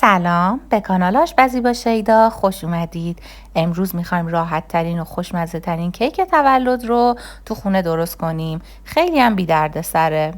سلام، به کانال آشپزی با شیدا خوش اومدید. امروز میخوایم راحت ترین و خوشمزه ترین کیک تولد رو تو خونه درست کنیم. خیلی هم بی درد سره.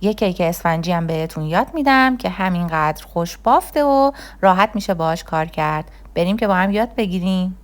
یه کیک اسفنجی هم بهتون یاد میدم که همینقدر خوش بافته و راحت میشه باهاش کار کرد. بریم که با هم یاد بگیریم.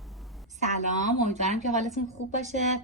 سلام، امیدوارم که حالتون خوب باشه.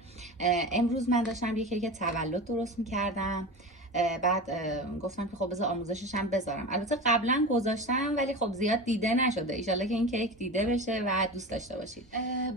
امروز من داشتم یه کیک تولد درست میکردم. بعد گفتم که خب بذار آموزشش هم بذارم. البته قبلا گذاشتم ولی خب زیاد دیده نشده. ایشالله که این کیک دیده بشه و دوست داشته باشید.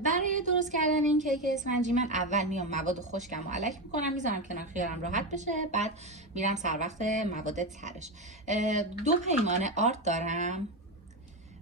برای درست کردن این کیک اسفنجی من اول میام مواد خشکم رو الک میکنم، میذارم کنار خیارم راحت بشه. بعد میرم سر وقت مواد ترش. 2 پیمانه آرد دارم.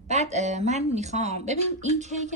بعد من میخوام ببین این کیک،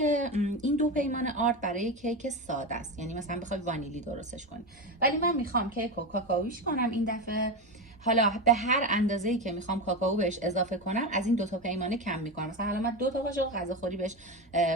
این 2 پیمانه آرد برای کیک ساده است، یعنی مثلا بخوای وانیلی درستش کنی، ولی من میخوام کیک رو کاکائویش کنم این دفعه. حالا به هر اندازه‌ای که میخوام کاکائو بهش اضافه کنم از این 2 تا پیمانه کم میکنم. مثلا حالا من 2 تا قاشق غذاخوری بهش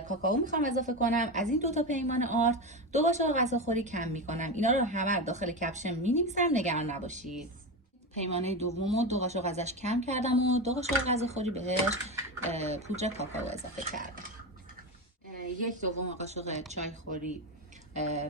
کاکائو میخوام اضافه کنم، از این 2 تا پیمانه آرد 2 قاشق غذاخوری کم میکنم. اینا رو همه داخل کپشن مینویسم، نگران نباشید. پیمانه دومو 2 قاشق ازش کم کردم و 2 قاشق غذاخوری بهش پودر کاکائو اضافه کردم. 1/2 قاشق چای خوری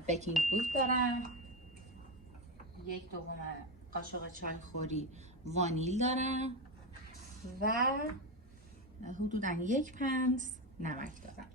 بیکینگ پودر دارم. 1/2 قاشق چای خوری وانیل دارم و حدوداً 1 پنس نمک دارم.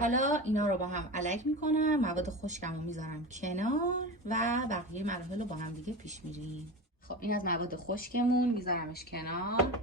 حالا اینا رو با هم الک میکنم، مواد خشکم رو میذارم کنار و بقیه مراحل رو با هم دیگه پیش میریم. خب این از مواد خشکمون، میذارمش کنار.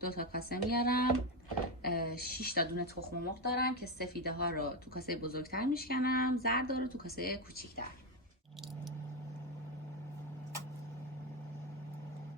2 تا کاسه میارم. 6 تا دونه تخم مرغ دارم که سفیده ها رو تو کاسه بزرگتر میشکنم، زرد رو تو کاسه کوچیک‌تر.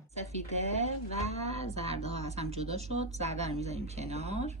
سفیده و زرده ها از هم جدا شد. زرده رو میذاریم کنار.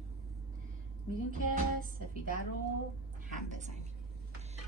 میریم که سفیده رو هم بزنیم.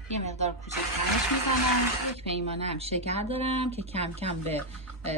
یه مقدار کوچکترش میزنم. 1 پیمانه هم شکر دارم که کم کم به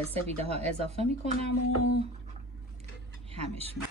سفیده ها اضافه میکنم و همش میکنم.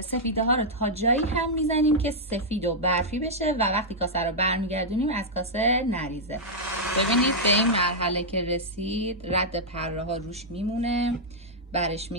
سفیده ها رو تا جایی هم میزنیم که سفید و برفی بشه و وقتی کاسه رو برمیگردونیم از کاسه نریزه. ببینید به این مرحله که رسید رد پره ها روش میمونه. برش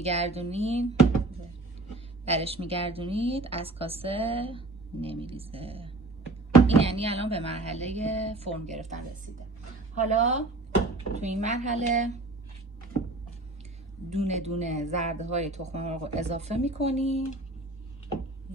میگردونید از کاسه نمیریزه. این یعنی الان به مرحله فرم گرفتن رسیده. حالا تو این مرحله دونه دونه زرده های تخم مرغ رو اضافه میکنیم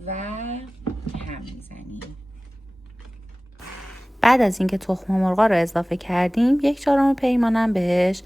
و هم میزنیم. بعد از اینکه تخم مرغا رو اضافه کردیم 1/4 پیمانم بهش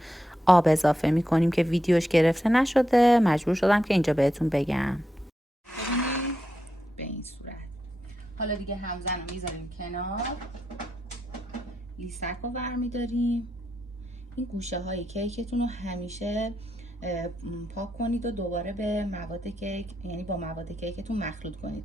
آب اضافه میکنیم که ویدیوش گرفته نشده، مجبور شدم که اینجا بهتون بگم. به این صورت. حالا دیگه همزن رو میذاریم کنار. لیسک رو برمیداریم. این گوشه های کیکتون رو همیشه پاک کنید و دوباره به مواد کیک، یعنی با مواد کیکتون مخلوط کنید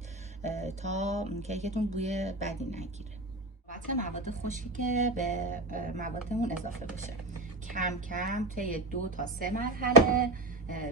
تا کیکتون بوی بدی نگیره. مواد خشکی که به موادمون اضافه بشه کم کم طی 2 تا 3 مرحله.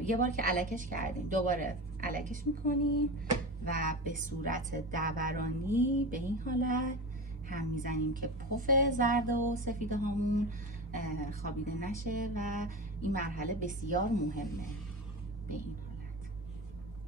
یه بار که الکش کردیم دوباره الکش میکنیم و به صورت دورانی به این حالت هم میزنیم که پف زرد و سفید هامون خوابیده نشه و این مرحله بسیار مهمه. به این حالت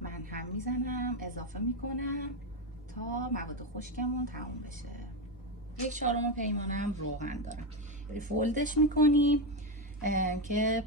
من هم میزنم، اضافه میکنم تا مواد خشکمون تموم بشه. 1/4 پیمانم روغن دارم. فولدش میکنیم که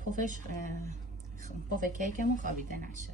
پف کیکمون خوابیده نشه.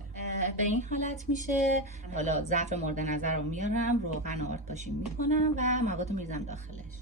به این حالت میشه. حالا ظرف مورد نظر رو میارم، روغن آرد پاشی میکنم و مواد میریزم داخلش.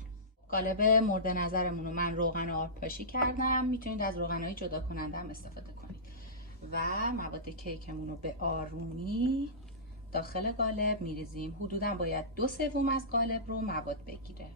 قالب مورد نظرمون رو من روغن آرد پاشی کردم. میتونید از روغنهای جدا کننده هم استفاده کنید و مواد کیکمون رو به آرومی داخل قالب میریزیم. حدودا باید 2/3 از قالب رو مواد بگیره.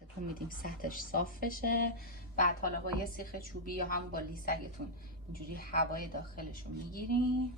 تکون میدیم سطحش صاف بشه. بعد حالا با یه سیخ چوبی یا همون با لیسگتون اینجوری هوای داخلش رو میگیریم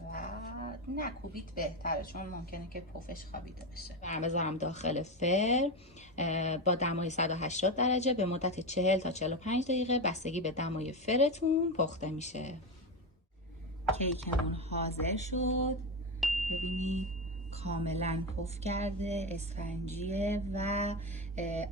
و نکوبید بهتره چون ممکنه که پفش خوابیده بشه. برم بذارم داخل فر با دمای 180 درجه به مدت 40 تا 45 دقیقه بستگی به دمای فرتون پخته میشه. کیکمون حاضر شد. ببینید کاملا پف کرده، اسفنجیه و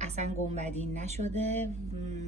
اصلا گنبدی نشده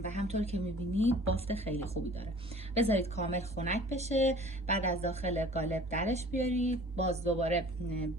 و همطور که میبینید بافت خیلی خوبی داره. بذارید کامل خنک بشه، بعد از داخل قالب درش بیارید. باز دوباره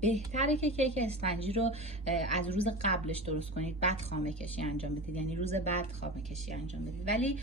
بهتره که کیک اسفنجی رو از روز قبلش درست کنید، بعد خامه کشی انجام بدید، یعنی روز بعد خامه کشی انجام بدید. ولی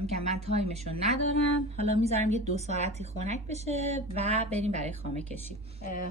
میگم من تایمش رو ندارم، حالا میذارم یه 2 ساعتی خنک بشه و بریم برای خامه کشی.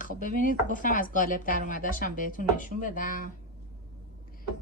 خب ببینید گفتم از قالب در اومده‌ش هم بهتون نشون بدم.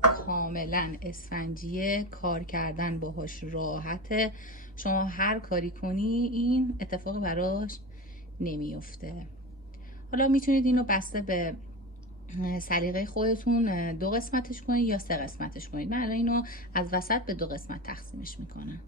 کاملا اسفنجیه، کار کردن باهاش راحته، شما هر کاری کنی این اتفاق براش نمیفته. حالا میتونید اینو بسته به سلیقه خودتون 2 قسمتش کنید یا 3 قسمتش کنید. من الان اینو از وسط به 2 قسمت تقسیمش میکنم.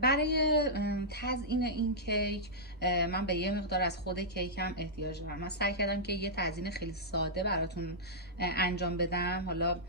برای تزیین این کیک من به یه مقدار از خود کیکم احتیاج دارم. من سعی کردم که یه تزیین خیلی ساده براتون انجام بدم، حالا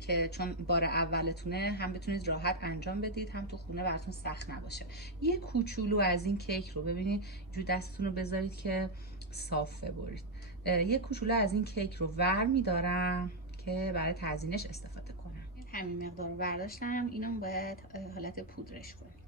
که چون بار اولتونه هم بتونید راحت انجام بدید، هم تو خونه براتون سخت نباشه. یه کوچولو از این کیک رو ببینید جو دستتون رو بذارید که صاف ببرید. یه کوچولو از این کیک رو ور میدارم که برای تزیینش استفاده کنم. همین مقدار رو برداشتم، اینو باید حالت پودرش کنید.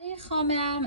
این خامم،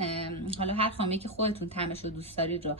حالا هر خامه‌ای که خودتون طعمش رو دوست دارید رو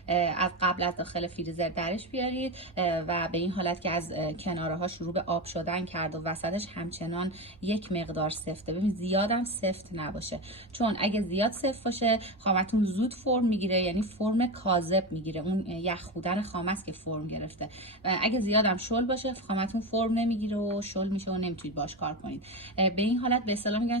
از قبل از داخل فریزر درش بیارید و به این حالت که از کناره ها شروع به آب شدن کرد و وسطش همچنان یک مقدار سفته. ببین زیادم سفت نباشه، چون اگه زیاد سفت باشه خامتون زود فرم میگیره، یعنی فرم کاذب میگیره، اون یخودن خامه است که فرم گرفته. اگه زیادم شل باشه خامتون فرم نمیگیره و شل میشه و نمیتونید باش کار کنید. به این حالت به اصطلاح میگن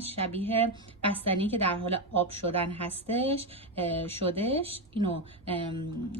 شبیه بستنی که در حال آب شدن هستش شدش. اینو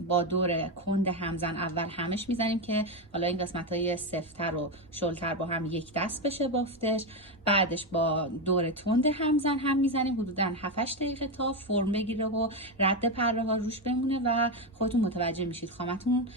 با دور کند همزن اول همش میزنیم که حالا این قسمت های سفت‌تر و شلتر با هم یک دست بشه بافتش. بعدش با دور تند همزن هم میزنیم حدودا 7-8 دقیقه تا فرم بگیره و رد پره ها روش بمونه و خودتون متوجه میشید خامتون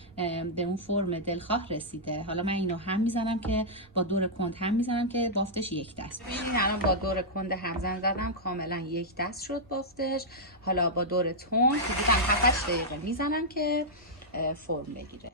به اون فرم دلخواه رسیده. حالا من اینو هم میزنم که با دور کند هم میزنم که بافتش یک دست. ببینید الان با دور کند همزن زدم کاملا یک دست شد بافتش. حالا با دور تند حدودا 7-8 دقیقه میزنم که فرم بگیره.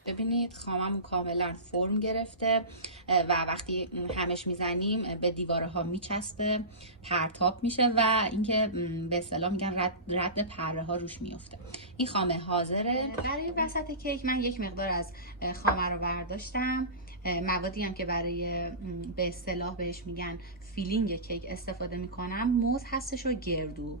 ببینید خاممون کاملا فرم گرفته و وقتی همش میزنیم به دیواره ها میچسبه، پرتاب میشه و اینکه به اصطلاح میگن رد پره ها روش میفته. این خامه حاضره. برای وسط کیک من یک مقدار از خامه رو برداشتم. موادی هم که برای به اصطلاح بهش میگن فیلینگ کیک استفاده میکنم موز هستش و گردو.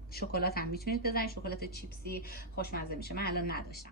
شکلات هم میتونید بزنید، شکلات چیپسی خوشمزه میشه. من الان نداشتم.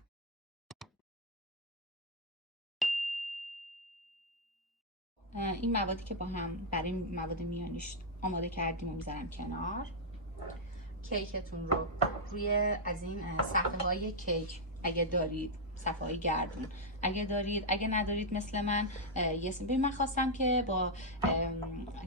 این موادی که با هم برای مواد میانیش آماده کردیم و میذارم کنار. کیکتون رو روی از این صفحه های کیک اگه دارید، صفحه های گردون اگه دارید، اگه ندارید مثل من من خواستم که با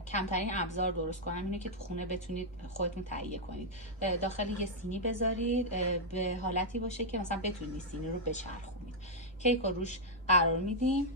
کمترین ابزار درست کنم، اینه که تو خونه بتونید خودتون تهیه کنید. داخل یه سینی بذارید به حالتی باشه که مثلا بتونید سینی رو بچرخونید. کیک رو روش قرار میدیم،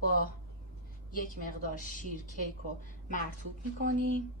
با یک مقدار شیر کیک رو مرطوب میکنیم.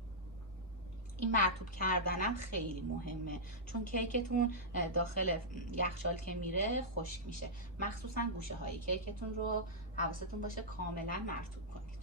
این مرطوب کردنم خیلی مهمه، چون کیکتون داخل یخچال که میره خشک میشه. مخصوصا گوشه های کیکتون رو حواستون باشه کاملا مرطوب کنید.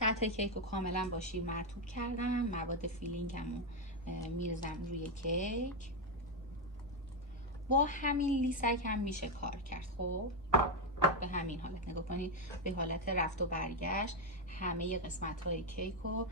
سطح کیک رو کاملا با شیر مرطوب کردم. مواد فیلینگم رو میرزم روی کیک. با همین لیسک هم میشه کار کرد. خب به همین حالت نگاه کنید، به حالت رفت و برگشت همه قسمت های کیک رو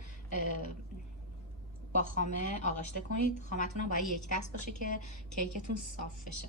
با خامه آغشته کنید. خامتون هم باید یک دست باشه که کیکتون صاف بشه.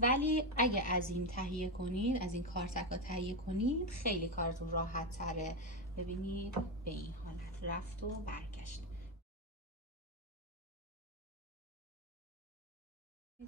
ولی اگه از این تهیه کنید، از این کارتکا تهیه کنید، خیلی کارتون راحت تره. ببینید به این حالت رفت و برگشت.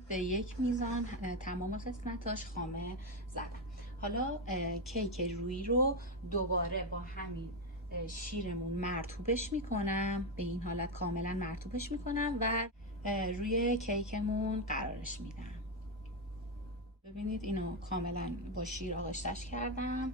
به یک میزان تمام قسمتاش خامه زدم. حالا کیک رویی رو دوباره با همین شیرمون مرطوبش میکنم، به این حالت کاملا مرطوبش میکنم و روی کیکمون قرارش میدم. ببینید اینو کاملا با شیر آغشتش کردم،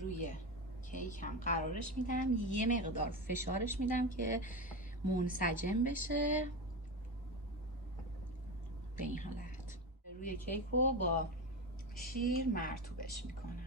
روی کیکم قرارش میدم، یه مقدار فشارش میدم که منسجم بشه. به این حالت. روی کیک رو با شیر مرطوبش میکنم.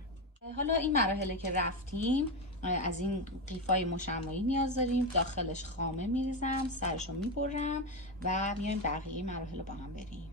حالا این مراحل که رفتیم، از این قیفای مشمعی نیاز داریم. داخلش خامه میریزم، سرشو میبرم و میایم بقیه مراحل با هم بریم.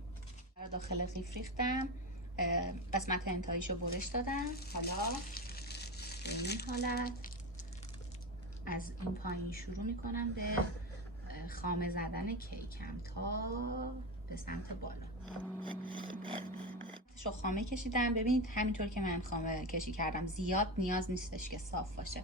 داخل قیف ریختم، قسمت انتهاییشو برش دادم. حالا به این حالت از این پایین شروع میکنم به خامه زدن کیکم تا به سمت بالا. شو خامه کشیدم. ببینید همینطور که من خامه کشی کردم، زیاد نیاز نیستش که صاف باشه.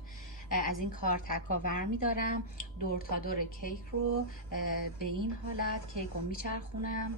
از این کار تکاور میدارم، دور تا دور کیک رو به این حالت کیک رو میچرخونم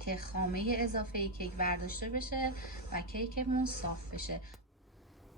که خامه اضافه کیک برداشته بشه و کیکمون صاف بشه.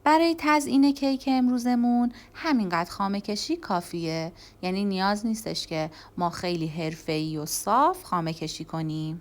برای تزیین کیک امروزمون همینقدر خامه کشی کافیه. یعنی نیاز نیستش که ما خیلی حرفه‌ای و صاف خامه کشی کنیم.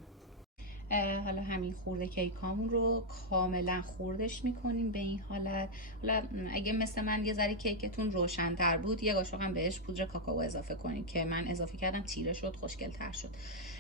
حالا همین خورده کیکامون رو کاملا خوردش میکنیم به این حالت. حالا اگه مثل من یه ذره کیکتون روشن‌تر بود، یه قاشق هم بهش پودر کاکائو اضافه کنید که من اضافه کردم، تیره شد، خوشگل‌تر شد.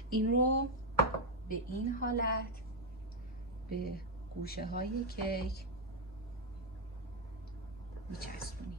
این رو به این حالت به گوشه های کیک میچسبونیم.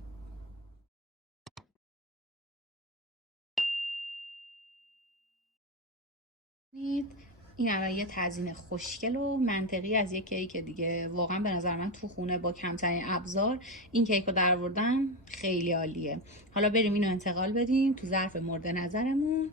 این الان یه تزیین خوشگل و منطقی از یک کیک دیگه. واقعا به نظر من تو خونه با کمترین ابزار این کیک رو درآوردن خیلی عالیه. حالا بریم اینو انتقال بدیم تو ظرف مورد نظرمون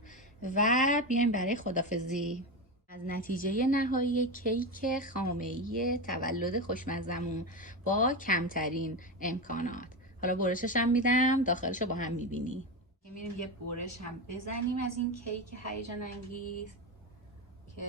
و بیایم برای خدافظی. از نتیجه نهایی کیک خامه‌ای تولد خوشمزمون با کمترین امکانات. حالا برشش هم میدم، داخلش رو با هم میبینی. میریم یه برش هم بزنیم از این کیک هیجان انگیز که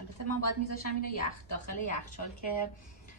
البته من باید میذاشم اینو داخل یخچال که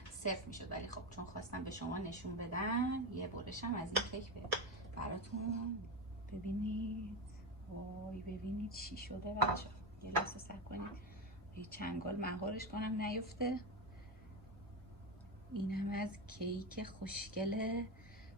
سفت میشد، ولی خب چون خواستم به شما نشون بدم یه برشم از این کیک براتون. ببینید، وای ببینید چی شده بچه. یه لحظه صبر کنید، یه چنگال مهارش کنم نیفته. اینم از کیک خوشگل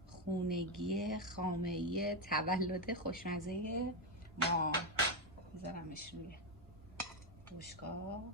خونگی خامه‌ای تولد خوشمزه ما. میذارمش روی بشقاب.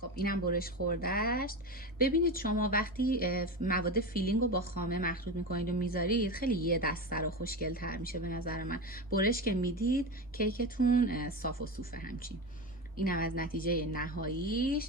خب اینم برش خورده‌اش. ببینید شما وقتی مواد فیلینگ رو با خامه مخلوط میکنید و میذارید، خیلی یه دست‌تر و خوشگل‌تر میشه به نظر من. برش که میدید کیکتون صاف و صوفه. همچین اینم از نتیجه نهاییش.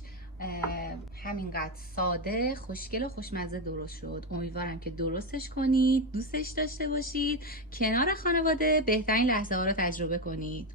همینقدر ساده، خوشگل و خوشمزه درست شد. امیدوارم که درستش کنید، دوستش داشته باشید، کنار خانواده بهترین لحظه ها رو تجربه کنید.